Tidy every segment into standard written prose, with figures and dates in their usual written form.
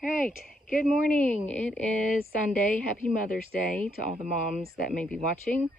All right, good morning. It is Sunday. Happy Mother's Day to all the moms that may be watching.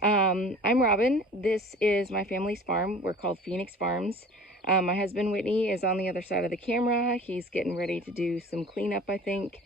I'm Robin. This is my family's farm. We're called Phoenix Farms. My husband Whitney is on the other side of the camera. He's getting ready to do some cleanup, I think.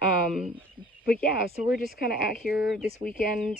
But yeah, so we're just kind of out here this weekend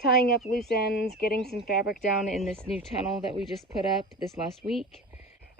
tying up loose ends, getting some fabric down in this new tunnel that we just put up this last week.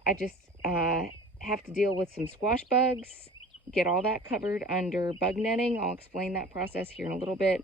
I just have to deal with some squash bugs, get all that covered under bug netting. I'll explain that process here in a little bit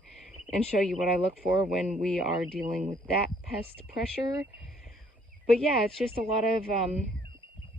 and show you what I look for when we are dealing with that pest pressure. But yeah, it's just a lot of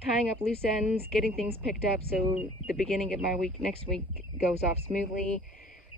tying up loose ends, getting things picked up so the beginning of my week next week goes off smoothly.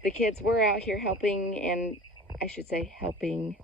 The kids were out here helping, and I should say helping,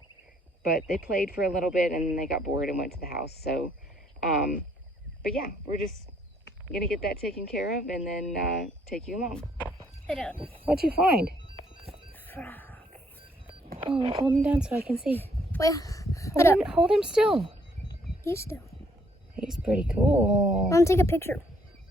but they played for a little bit and they got bored and went to the house. So but yeah, we're just gonna get that taken care of and then take you along. What'd you find? Frog. Oh, hold him down so I can see. Well, Hold him still. he's still. He's pretty cool. I'm gonna take a picture.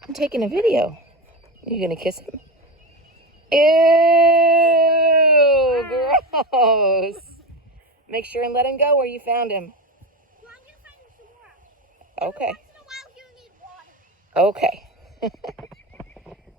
I'm taking a video. You gonna kiss him? Ew, gross. Make sure and let him go where you found him. Okay. Okay.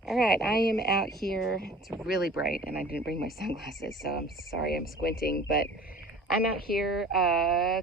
All right, I am out here. It's really bright and I didn't bring my sunglasses, so I'm sorry I'm squinting, but I'm out here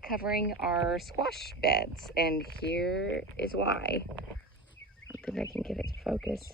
covering our squash beds, and here is why. I think I can get it to focus.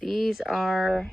These are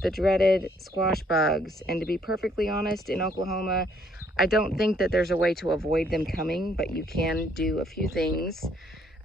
the dreaded squash bugs, and to be perfectly honest, in Oklahoma, I don't think that there's a way to avoid them coming, but you can do a few things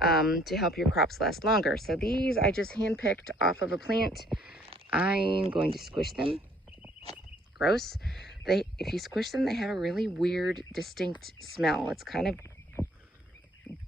to help your crops last longer. So these I just handpicked off of a plant. I'm going to squish them. Gross. If you squish them, they have a really weird, distinct smell. It's kind of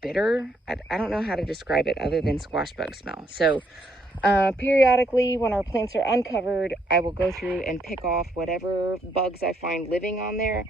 bitter. I don't know how to describe it other than squash bug smell. So periodically, when our plants are uncovered, I will go through and pick off whatever bugs I find living on there.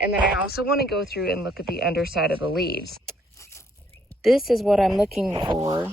And then I also want to go through and look at the underside of the leaves. This is what I'm looking for.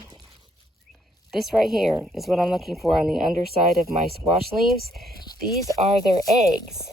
This right here is what I'm looking for on the underside of my squash leaves. These are their eggs.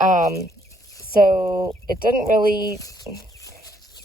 So it doesn't really,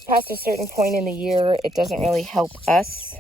past a certain point in the year, it doesn't really help us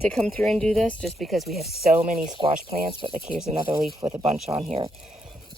to come through and do this just because we have so many squash plants. But like, here's another leaf with a bunch on here.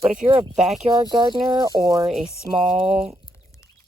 But if you're a backyard gardener or a small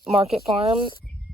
market farm,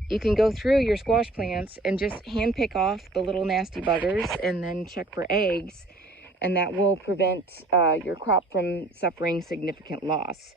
you can go through your squash plants and just hand pick off the little nasty buggers and then check for eggs, and that will prevent your crop from suffering significant loss.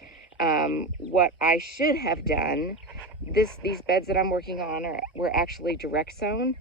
What I should have done, these beds that I'm working on were actually direct sown,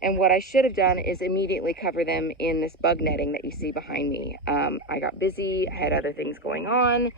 and what I should have done is immediately cover them in this bug netting that you see behind me. I got busy, I had other things going on.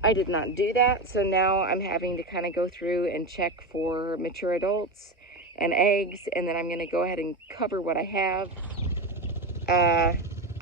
I did not do that, so now I'm having to kind of go through and check for mature adults and eggs, and then I'm going to go ahead and cover what I have.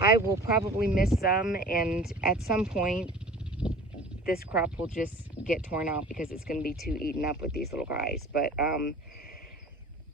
I will probably miss some, and at some point this crop will just get torn out because it's going to be too eaten up with these little guys. But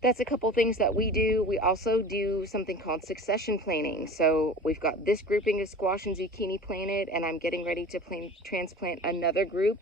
that's a couple things that we do. We also do something called succession planting. So we've got this grouping of squash and zucchini planted, and I'm getting ready to transplant another group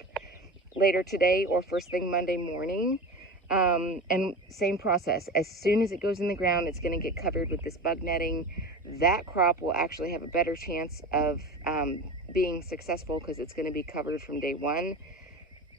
later today or first thing Monday morning. And same process. As soon as it goes in the ground, it's going to get covered with this bug netting. That crop will actually have a better chance of being successful because it's going to be covered from day one.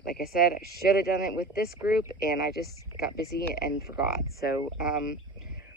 Like I said, I should have done it with this group, and I just got busy and forgot. So,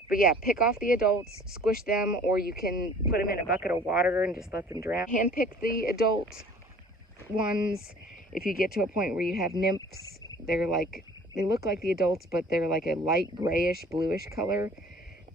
but yeah, pick off the adults, squish them, or you can put them in a bucket of water and just let them drown. Hand pick the adult ones. If you get to a point where you have nymphs, they look like the adults, but they're like a light grayish, bluish color.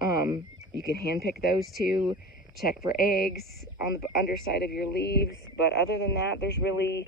You can hand pick those too. Check for eggs on the underside of your leaves. But other than that, there's really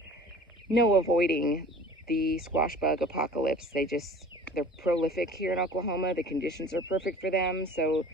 no avoiding the squash bug apocalypse. They're prolific here in Oklahoma. The conditions are perfect for them, so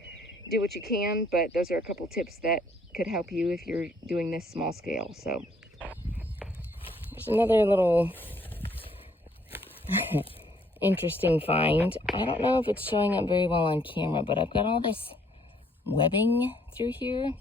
do what you can, but those are a couple tips that could help you if you're doing this small scale. So there's another little interesting find. I don't know if it's showing up very well on camera, but I've got all this webbing through here.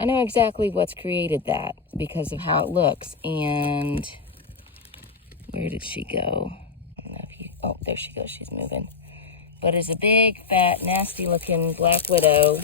I know exactly what's created that because of how it looks. And where did she go? I don't know if you, oh, there she goes. She's moving. But it's a big, fat, nasty-looking black widow.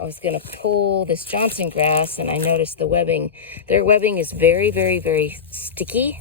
I was going to pull this Johnson grass, and I noticed the webbing. Their webbing is very, very, very sticky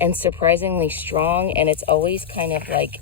and surprisingly strong, and it's always kind of like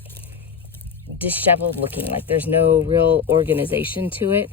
disheveled looking, like there's no real organization to it.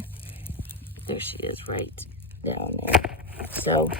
There she is, right down there. So,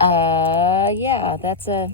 yeah, that's a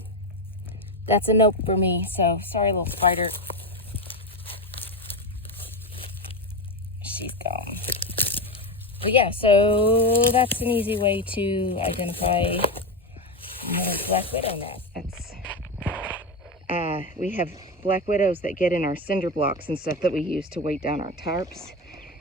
nope for me. So, sorry, little spider. She's gone. But yeah, so that's an easy way to identify another black widow nest. We have black widows that get in our cinder blocks and stuff that we use to weight down our tarps.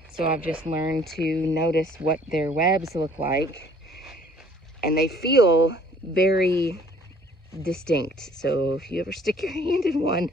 So I've just learned to notice what their webs look like, and they feel very distinct. So if you ever stick your hand in one,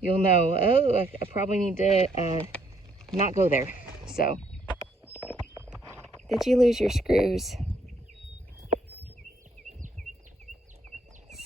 you'll know, oh, I probably need to not go there. So, did you lose your screws?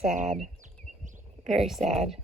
Sad. Very sad.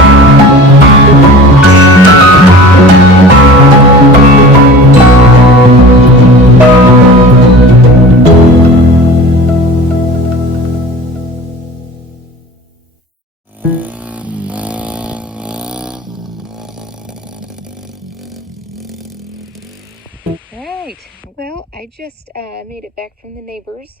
Right, well, I just made it back from the neighbors.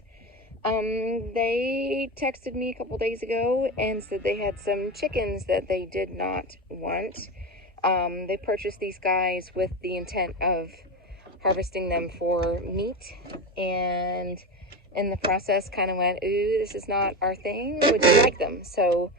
They texted me a couple days ago and said they had some chickens that they did not want. They purchased these guys with the intent of harvesting them for meat, and in the process kind of went, ooh, this is not our thing, would you like them? So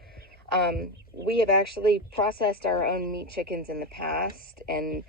we have actually processed our own meat chickens in the past, and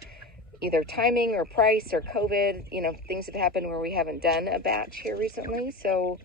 either timing or price or COVID, you know, things have happened where we haven't done a batch here recently. So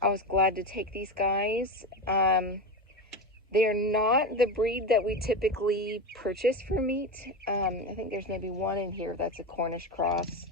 I was glad to take these guys. They are not the breed that we typically purchase for meat. I think there's maybe one in here that's a Cornish cross.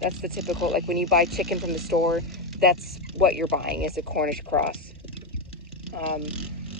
That's the typical, like when you buy chicken from the store, that's what you're buying, is a Cornish cross.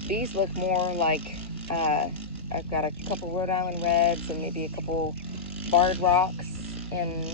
These look more like, I've got a couple Rhode Island Reds and maybe a couple Barred Rocks and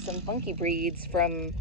some funky breeds from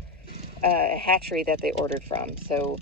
a hatchery that they ordered from. So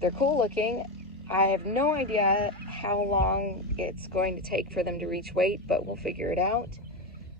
they're cool looking. I have no idea how long it's going to take for them to reach weight, but we'll figure it out.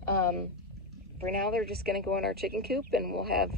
For now, they're just going to go in our chicken coop, and we'll have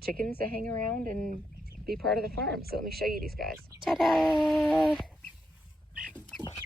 chickens to hang around and be part of the farm. So let me show you these guys. Ta-da!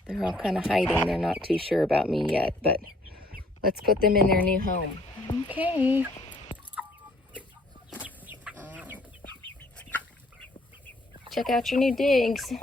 They're all kind of hiding. They're not too sure about me yet, but let's put them in their new home. Okay. Check out your new digs. A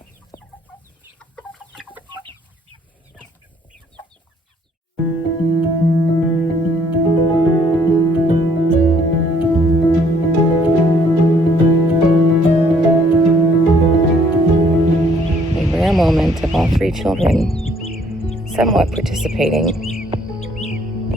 rare moment of all three children somewhat participating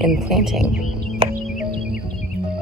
in planting.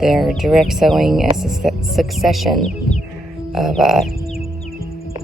They're direct sowing a succession of, I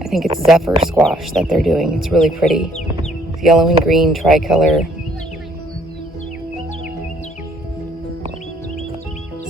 think it's Zephyr squash that they're doing. It's really pretty. It's yellow and green tricolor.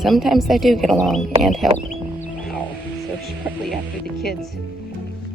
Sometimes they do get along and help. Wow. So shortly after the kids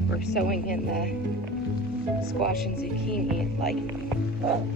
were sowing in the squash and zucchini, it like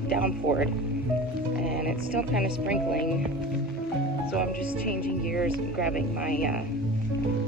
downpoured, and it's still kind of sprinkling. So I'm just changing gears and grabbing my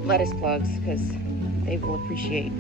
lettuce plugs because they will appreciate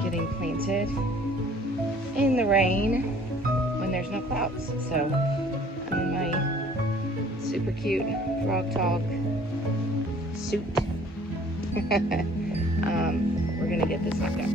getting planted in the rain when there's no clouds. So I'm in my super cute Frog Talk suit. We're gonna get this hooked up.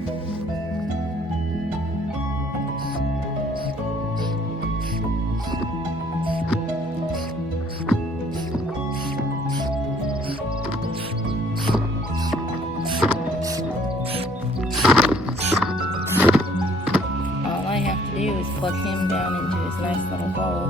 Plug him down into his nice little bowl.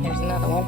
Here's another one.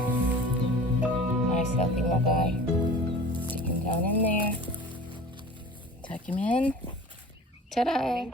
Nice healthy little guy. Stick him down in there. Tuck him in. Ta-da!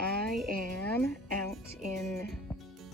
I am out in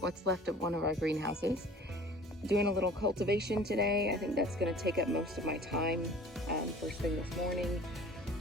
what's left of one of our greenhouses, doing a little cultivation today. I think that's going to take up most of my time first thing this morning.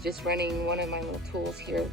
Just running one of my little tools here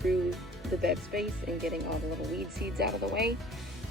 through the bed space and getting all the little weed seeds out of the way.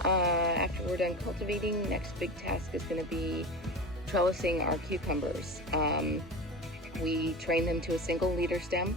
After we're done cultivating, next big task is going to be trellising our cucumbers. We train them to a single leader stem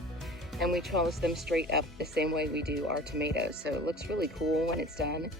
and we trellis them straight up the same way we do our tomatoes. So it looks really cool when it's done.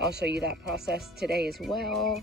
I'll show you that process today as well.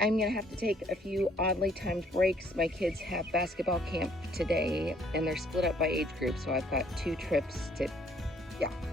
I'm gonna have to take a few oddly timed breaks. My kids have basketball camp today and they're split up by age group, so I've got 2 trips to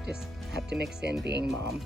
just have to mix in being mom.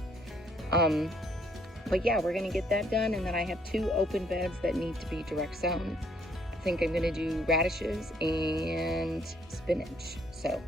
But yeah, we're gonna get that done, and then I have 2 open beds that need to be direct sown. I think I'm gonna do radishes and spinach. So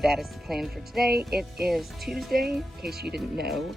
that is the plan for today. It is Tuesday, in case you didn't know.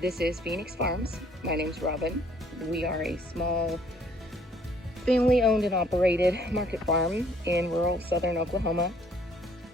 This is Phoenix Farms. My name's Robin. We are a small family-owned and operated market farm in rural southern Oklahoma.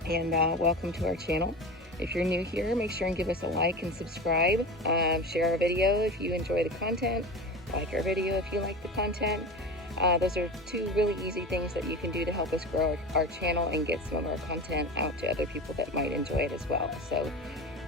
And welcome to our channel. If you're new here, make sure and give us a like and subscribe. Share our video if you enjoy the content. Like our video if you like the content. Those are 2 really easy things that you can do to help us grow our channel and get some of our content out to other people that might enjoy it as well. So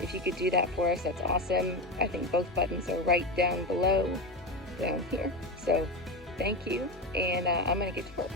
if you could do that for us, that's awesome. I think both buttons are right down below, down here. So thank you, and I'm gonna get to work.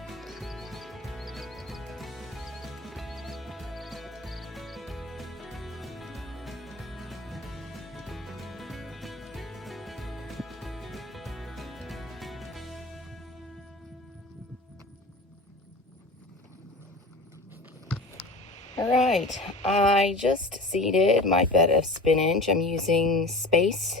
All right, I just seeded my bed of spinach. I'm using Space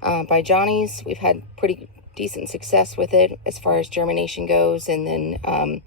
by Johnny's. We've had pretty decent success with it as far as germination goes, and then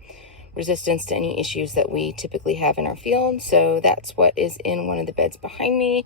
resistance to any issues that we typically have in our field. So that's what is in one of the beds behind me.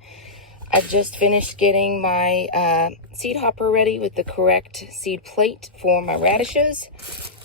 I've just finished getting my seed hopper ready with the correct seed plate for my radishes,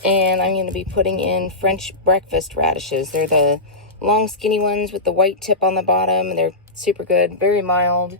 and I'm going to be putting in French breakfast radishes. They're the long skinny ones with the white tip on the bottom, and they're super good, very mild,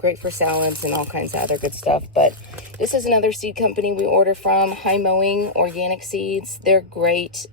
great for salads and all kinds of other good stuff. But this is another seed company we order from, High Mowing Organic Seeds. They're great.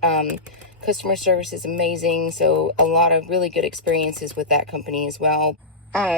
Customer service is amazing, so a lot of really good experiences with that company as well.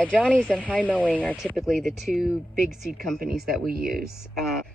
Johnny's and High Mowing are typically the 2 big seed companies that we use.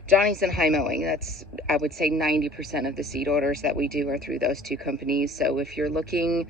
Johnny's and High Mowing, that's, I would say 90% of the seed orders that we do are through those 2 companies. So if you're looking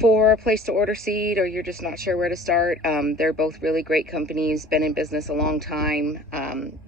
for a place to order seed, or you're just not sure where to start, they're both really great companies, been in business a long time.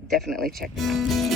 Definitely check them out.